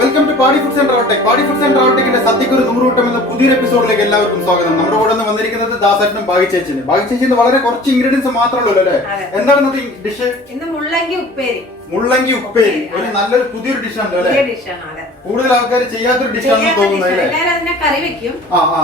Welcome to പാടി foods and travel tech. പാടി foods and travel ടെക്കിന്റെ സദ്യക്ക് ഒരു 100 വട്ടം എന്ന പുതിയൊരു എപ്പിസോഡിലേക്ക് എല്ലാവർക്കും സ്വാഗതം. നമ്മുടെ കൂടെ നിന്ന് വന്നിരിക്കുന്നത് ദാസേട്ടനും ഭാഗ്യചേച്ചിന്. ഭാഗ്യചേച്ചിന് വളരെ കുറച്ച് ഇൻഗ്രീഡിയൻസ് മാത്രമേ ഉള്ളൂ അല്ലേ? എന്താണ് ഇന്നത്തെ ഡിഷ്? ഇന്ന് മുള്ളങ്കി ഉപ്പേരി. മുള്ളങ്കി ഉപ്പേരി ഒരു നല്ലൊരു പുതിയൊരു ഡിഷ് ആണല്ലോ അല്ലേ? കൂടുതൽ ആൾക്കാർ ചെയ്യാത്തൊരു ഡിഷ് ആണെന്ന് തോന്നുന്നു അല്ലേ? കറി വെക്കും.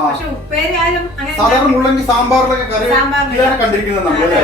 പക്ഷെ ഉപ്പേരി ആയാലും സാധാരണ മുള്ളങ്കി സാമ്പാറിലൊക്കെ കറി കണ്ടിരിക്കുന്നത് നമ്മളല്ലേ?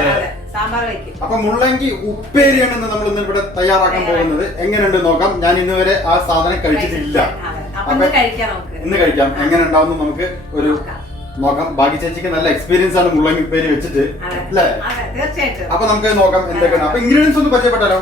അപ്പൊ മുള്ളങ്കി ഉപ്പേരിയാണ് നമ്മൾ ഇന്ന് ഇവിടെ തയ്യാറാക്കാൻ പോകുന്നത്. എങ്ങനെയുണ്ട് നോക്കാം. ഞാൻ ഇന്ന് വരെ ആ സാധനം കഴിച്ചിട്ടില്ല. ഇന്ന് കഴിക്കാം. എങ്ങനെ ഉണ്ടാവും നമുക്ക് ഒരു നോക്കാം. ബാക്കി ചേച്ചിക്ക് നല്ല എക്സ്പീരിയൻസ് ആണ് മുള്ളങ്കി ഉപ്പേരി വെച്ചിട്ട് അല്ലേ? അപ്പൊ നമുക്ക് നോക്കാം എന്തൊക്കെയാണ്. അപ്പൊ ഇൻഗ്രീഡിയൻസ് ഒന്ന് പരിചയപ്പെട്ടാലോ?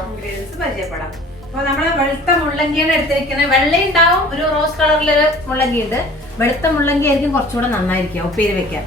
പരിചയപ്പെടാം. അപ്പൊ നമ്മള് വെളുത്ത മുള്ളങ്കിയാണ് എടുത്തിരിക്കുന്നത്. വെള്ള ഉണ്ടാവും, ഒരു റോസ് കളറിലൊരു മുള്ളങ്കി ഉണ്ട്. വെളുത്ത മുള്ളങ്കി ആയിരിക്കും കുറച്ചുകൂടെ നന്നായിരിക്കും ഉപ്പേരി വെക്കാൻ.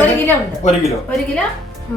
1 കിലോ ഉണ്ട്. 1 കിലോ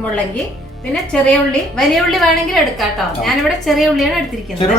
മുള്ളങ്കി. പിന്നെ ചെറിയ ഉള്ളി, വലിയ ഉള്ളി വേണമെങ്കിൽ എടുക്കാം കേട്ടോ. ഞാനിവിടെ ചെറിയ ഉള്ളിയാണ് എടുത്തിരിക്കുന്നത്.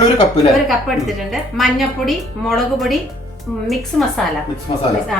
1 കപ്പ് എടുത്തിട്ടുണ്ട്. മഞ്ഞപ്പൊടി, മുളക് പൊടി, മിക്സ് മസാല.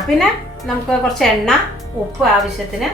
പിന്നെ നമുക്ക് കുറച്ച് എണ്ണ, ഉപ്പ് ആവശ്യത്തിന്,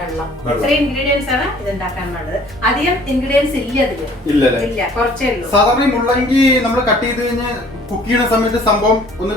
വെള്ളം. ഇത്രയും ഇൻഗ്രീഡിയൻസ് ആണ് ഇത് ഉണ്ടാക്കാൻ വേണ്ടത്. അധികം ഇൻഗ്രീഡിയൻസ് ഇല്ല ഇതില്. ഇല്ല, കുറച്ചേ ഉള്ളൂ. സാധാരണ മുള്ളങ്കി നമ്മൾ കട്ട് ചെയ്ത് കഴിഞ്ഞ് കുക്ക് ചെയ്യുന്ന സമയത്ത് സംഭവം ഒന്ന്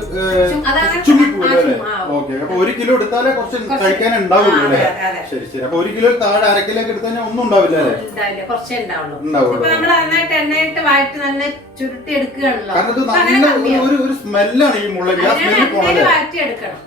ഓക്കെ. അപ്പൊ 1 കിലോ എടുത്താലേ കുറച്ച് കഴിക്കാൻ ഉണ്ടാവുള്ളൂ അല്ലേ? ശരി ശരി. അപ്പൊ 1 കിലോ താഴെ 1/2 കിലോ ഒക്കെ എടുത്താൽ ഒന്നും ഉണ്ടാവില്ല അല്ലേ? കുറച്ചേ ഉണ്ടാവുള്ളൂ. നമ്മൾ നന്നായിട്ട് എണ്ണയിട്ട് വായിട്ട് നല്ല ചുരുട്ടി എടുക്കുകയാണല്ലോ. ഒരു സ്മെല്ലാണ് ഈ മുള്ളങ്കി. എണ്ണയിൽ വാറ്റി എടുക്കണം.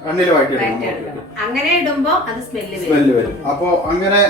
അങ്ങനെ ഇടുമ്പോ അത് സ്മെല്ല് വരും. അപ്പൊ അങ്ങനെ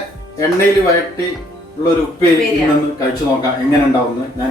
എണ്ണയിൽ വഴറ്റി ഉള്ള ഒരു ഉപ്പേരി ഇന്നൊന്ന് കഴിച്ചു നോക്കാം എങ്ങനെ ഉണ്ടാവുന്നത്. ഞാൻ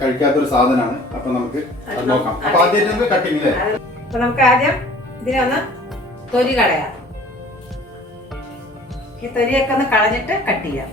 കഴിക്കാത്തൊരു സാധനമാണ്. അപ്പൊ നമുക്ക് അത് നോക്കാം. അപ്പൊ ആദ്യം കട്ടിങ് അല്ലേ? അപ്പൊ നമുക്ക് ആദ്യം ഇതിനൊന്ന് തൊലി കളയാം. ഈ തൊലിയൊക്കെ ഒന്ന് കളഞ്ഞിട്ട് കട്ട് ചെയ്യാം.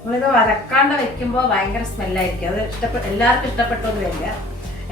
നമ്മളിത് വതക്കാണ്ട് വെക്കുമ്പോൾ ഭയങ്കര സ്മെല്ലായിരിക്കും. അത് എല്ലാവർക്കും ഇഷ്ടപ്പെട്ടൊന്നുമില്ല.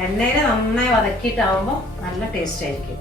എണ്ണയിൽ നന്നായി വതക്കിയിട്ടാവുമ്പോൾ നല്ല ടേസ്റ്റ് ആയിരിക്കും.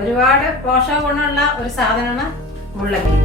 ഒരുപാട് പോഷക ഗുണമുള്ള ഒരു സാധനമാണ് മുള്ളങ്കി.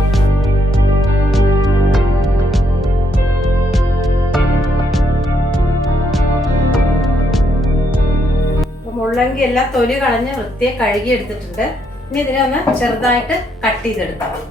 മുള്ളങ്കി എല്ലാം തൊലി കളഞ്ഞ് വൃത്തിയെ കഴുകി എടുത്തിട്ടുണ്ട്. ഇനി ഇതിനെ ഒന്ന് ചെറുതായിട്ട് കട്ട് ചെയ്തെടുക്കാം.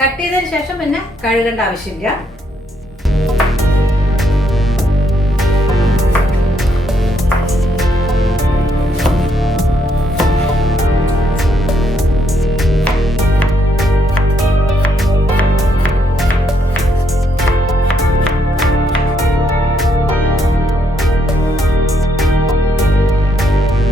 കട്ട് ചെയ്തതിന് ശേഷം പിന്നെ കഴുകേണ്ട ആവശ്യമില്ല.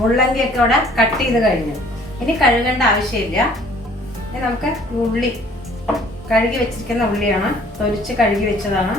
മുള്ളങ്കിയൊക്കെ ഇവിടെ കട്ട് ചെയ്ത് കഴിഞ്ഞു. ഇനി കഴുകേണ്ട ആവശ്യമില്ല. ഇനി നമുക്ക് ഉള്ളി, കഴുകി വെച്ചിരിക്കുന്ന ഉള്ളിയാണ്, തൊലിച്ച് കഴുകി വെച്ചതാണ്.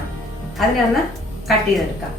അതിനെ ഒന്ന് കട്ട് ചെയ്തെടുക്കാം.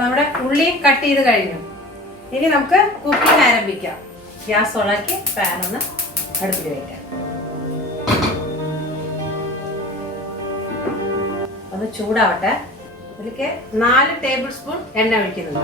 നമ്മുടെ ഉള്ളിയും കട്ട് ചെയ്ത് കഴിഞ്ഞു. ഇനി നമുക്ക് കുക്കിംഗ് ആരംഭിക്കാം. ഗ്യാസ് ഓണാക്കി പാൻ ഒന്ന് അടുപ്പിൽ വയ്ക്കാം. ഒന്ന് ചൂടാവട്ടെ. ഇതിലേക്ക് 4 ടേബിൾ സ്പൂൺ എണ്ണ ഒഴിക്കുന്നുണ്ട്.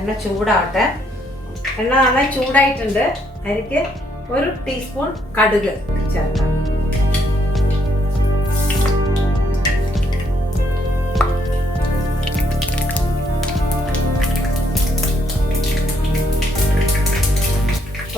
എണ്ണ ചൂടാവട്ടെ. എണ്ണ നന്നായി ചൂടായിട്ടുണ്ട്. അതിലേക്ക് 1 ടീസ്പൂൺ കടുക് ചേർക്കാം.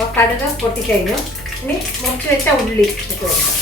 അപ്പോൾ കടുക് പൊട്ടിക്കഴിഞ്ഞു. ഇനി മുറിച്ച് വെച്ച ഉള്ളി ഇട്ട് കൊടുക്കാം.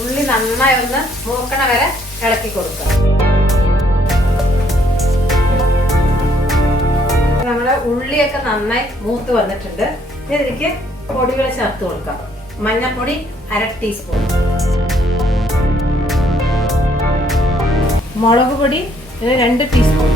ഉള്ളി നന്നായി ഒന്ന് മൂക്കണ വരെ ഇളക്കി കൊടുക്കുക. നമ്മുടെ ഉള്ളിയൊക്കെ നന്നായി മൂത്ത് വന്നിട്ടുണ്ട്. ഇതിലേക്ക് പൊടികൾ ചേർത്ത് കൊടുക്കാം. മഞ്ഞപ്പൊടി 1/2 ടീസ്പൂൺ, മുളക് പൊടി 2 ടീസ്പൂൺ.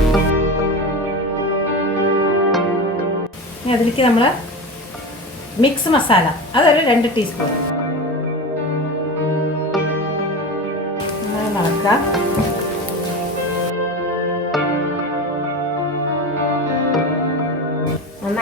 ഇനി അതിലേക്ക് നമ്മൾ മിക്സ് മസാല അതൊരു 2 ടീസ്പൂൺ. നടക്കാം.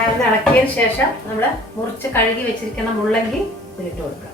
നന്നായി ഒന്ന് ഇളക്കിയതിന് ശേഷം നമ്മൾ മുറിച്ച് കഴുകി വെച്ചിരിക്കുന്ന മുള്ളങ്കി ഇതിലിട്ട് കൊടുക്കുക.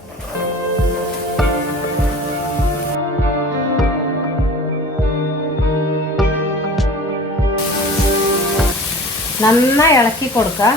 നന്നായി ഇളക്കി കൊടുക്കുക.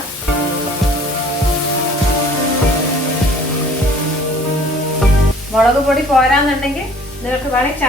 മുളക് പൊടി പോരാന്നുണ്ടെങ്കിൽ നിങ്ങൾക്ക് വേണമെങ്കിൽ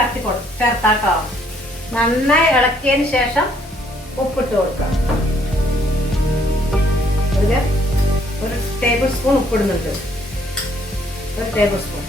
ചേർത്താട്ടോ. നന്നായി ഇളക്കിയതിന് ശേഷം ഉപ്പിട്ട് കൊടുക്കുക. ഇതിൽ ഒരു ടേബിൾ സ്പൂൺ ഉപ്പിടുന്നുണ്ട്, ഒരു ടേബിൾ സ്പൂൺ.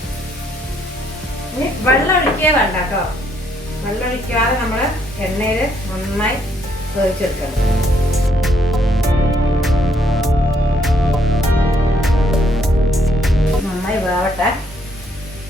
ഇനി വെള്ളം ഒഴിക്കേ വേണ്ട കേട്ടോ. വെള്ളം ഒഴിക്കാതെ നമ്മൾ എണ്ണയിൽ നന്നായി വേവിച്ചെടുക്കണം. നന്നായി വേവട്ടെ,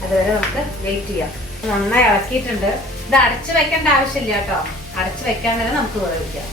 അതുവരെ നമുക്ക് വെയിറ്റ് ചെയ്യാം. നന്നായി ഇളക്കിയിട്ടുണ്ട്. ഇത് അടച്ചു വെക്കേണ്ട ആവശ്യമില്ല കേട്ടോ. അടച്ചു വെക്കാൻ തന്നെ നമുക്ക് വേവിക്കാം.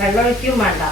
വെള്ളം ഒഴിക്കുകയും വേണ്ട,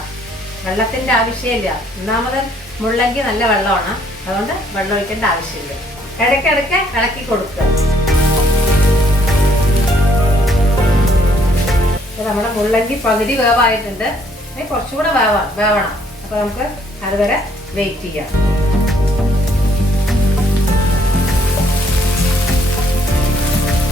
വെള്ളത്തിന്റെ ആവശ്യമില്ല. ഒന്നാമത് മുള്ളങ്കി നല്ല വെള്ളമാണ്, അതുകൊണ്ട് വെള്ളം ഒഴിക്കേണ്ട ആവശ്യമില്ല. ഇടയ്ക്കിടയ്ക്ക് ഇളക്കി കൊടുക്കുക. നമ്മുടെ മുള്ളങ്കി പകുതി വേവായിട്ടുണ്ട്. കുറച്ചുകൂടെ വേവണം. അപ്പൊ നമുക്ക് അതുവരെ വെയിറ്റ് ചെയ്യാം.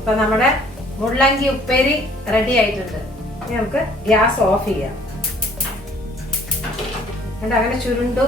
അപ്പൊ നമ്മുടെ മുള്ളങ്കി ഉപ്പേരി റെഡി ആയിട്ടുണ്ട്. ഇനി നമുക്ക് ഗ്യാസ് ഓഫ് ചെയ്യാം. എന്നിട്ട് അങ്ങനെ ചുരുണ്ടു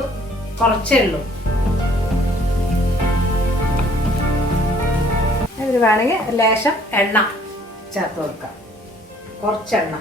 കുറച്ചേ ഉള്ളൂ. ഇത് വേണമെങ്കിൽ ലേശം എണ്ണ ചേർത്ത് കൊടുക്കാം, കുറച്ചെണ്ണ.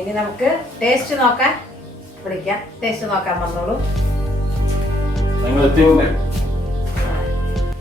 ഇനി നമുക്ക് ടേസ്റ്റ് നോക്കാൻ വിളിക്കാം. ടേസ്റ്റ് നോക്കാൻ വന്നോളൂ.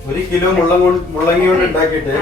1 കിലോ മുള്ളങ്ങി കൊണ്ട് ഉണ്ടാക്കിയിട്ട്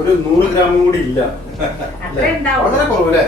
ഒരു 100 ഗ്രാമും കൂടി ഇല്ല. വളരെ കുറവല്ലേ?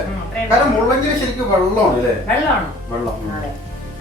കാരണം മുള്ളങ്കിന് ശരിക്കും വെള്ളമാണ് അല്ലേ? വെള്ളം.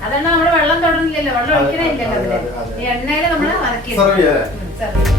അതുകൊണ്ട് നമ്മള് വെള്ളം തൊടുന്നില്ലല്ലോ, വെള്ളം ഒഴിക്കണേ ഇല്ലല്ലോ. ഈ എണ്ണയില് നമ്മള് വറക്കി സെർവ് ചെയ്യാം.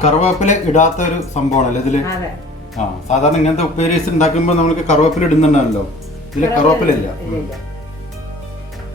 കറുവേപ്പില ഇടാത്ത ഒരു സംഭവമാണല്ലേ ഇതില്? സാധാരണ ഇങ്ങനത്തെ ഉപ്പേരീസ് ഉണ്ടാക്കുമ്പോ നമുക്ക് കറുവേപ്പില ഇടുന്നുണ്ടല്ലോ, ഇതില് കറുവേപ്പില ഇല്ല.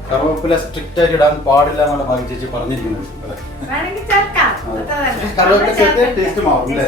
കറുവേപ്പില സ്ട്രിക്റ്റ് ആയിട്ട് ഇടാൻ പാടില്ല എന്നാണ് ഭാഗ്യ ചേച്ചി പറഞ്ഞിരിക്കുന്നത്. കറുവേപ്പില ചേർത്ത് ടേസ്റ്റ് മാറും അല്ലേ?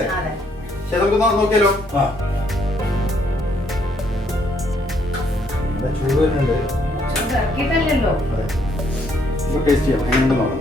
പക്ഷെ നമുക്ക് നോക്കിയാലോ. ചൂട് വരുന്നുണ്ട്, ടേസ്റ്റ് ചെയ്യാം. എങ്ങനെയുണ്ട് നോക്കാം.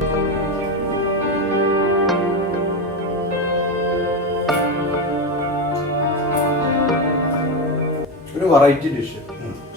ഒരു വെറൈറ്റി ഡിഷ്,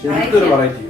ശരിക്കൊരു വെറൈറ്റി.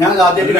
ഞാൻ ആദ്യമായിട്ട്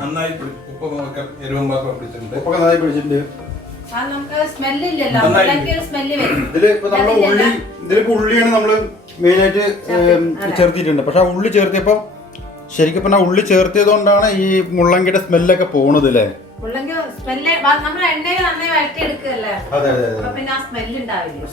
നന്നായി ഉപ്പൊക്കെ നന്നായി പിടിച്ചിട്ടുണ്ട്. ഇതിലിപ്പോ ഉള്ളിയാണ് നമ്മള് മെയിനായിട്ട് ചേർത്തിട്ടുണ്ട്. പക്ഷെ ആ ഉള്ളി ചേർത്തിയപ്പോ ശരിക്കും പറഞ്ഞാൽ ഉള്ളി ചേർത്തിയത് കൊണ്ടാണ് ഈ മുള്ളങ്കിയുടെ സ്മെല്ലൊക്കെ പോണത് അല്ലേ? അതെ അതെ,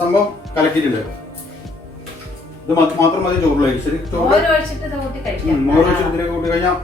സംഭവം കലക്കിയിട്ടുണ്ട്. ഇത് മാത്രം മതി ചോറിലേക്ക്. ശരി, മോര് ഒഴിച്ചിട്ട് ഇതിലേക്ക് കൂട്ടി കഴിഞ്ഞാൽ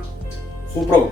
സൂപ്പറാവും.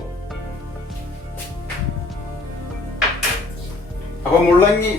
അപ്പൊ മുള്ളങ്ങി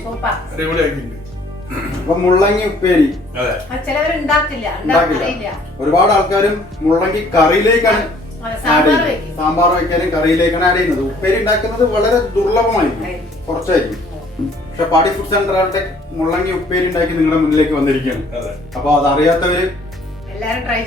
ഉപ്പേരി ഉണ്ടാക്കില്ല. ഒരുപാട് ആൾക്കാരും മുള്ളങ്കി കറിയിലേക്കാണ് സാമ്പാർ വയ്ക്കാനും കറിയിലേക്കാണ് ആഡ് ചെയ്യുന്നത്. ഉപ്പേരി ഉണ്ടാക്കുന്നത് വളരെ ദുർലഭമായിരിക്കും, കുറച്ചായിരിക്കും. പക്ഷെ പാടി ഫുഡ് സെന്ററുകളുടെ മുള്ളങ്ങി ഉപ്പേരി ഉണ്ടാക്കി നിങ്ങളുടെ മുന്നിലേക്ക് വന്നിരിക്കുകയാണ്. അപ്പൊ അതറിയാത്തവര് ട്രൈ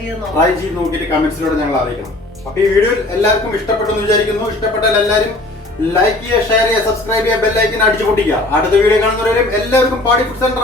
ചെയ്ത് നോക്കിയിട്ട് കമന്റ്സിലൂടെ ഞങ്ങൾ അറിയിക്കണം. അപ്പൊ ഈ വീഡിയോ എല്ലാവർക്കും ഇഷ്ടപ്പെട്ടെന്ന് വിചാരിക്കുന്നു. ഇഷ്ടപ്പെട്ടാൽ എല്ലാവരും ലൈക്ക് ചെയ്യുക, ഷെയർ ചെയ്യുക, സബ്സ്ക്രൈബ് ചെയ്യുക, ബെൽ ഐക്കൺ അടിച്ചു പൊട്ടിക്കുക. അടുത്ത വീഡിയോ കാണുന്നവരും എല്ലാവർക്കും പാടി ഫുഡ് സെന്റർ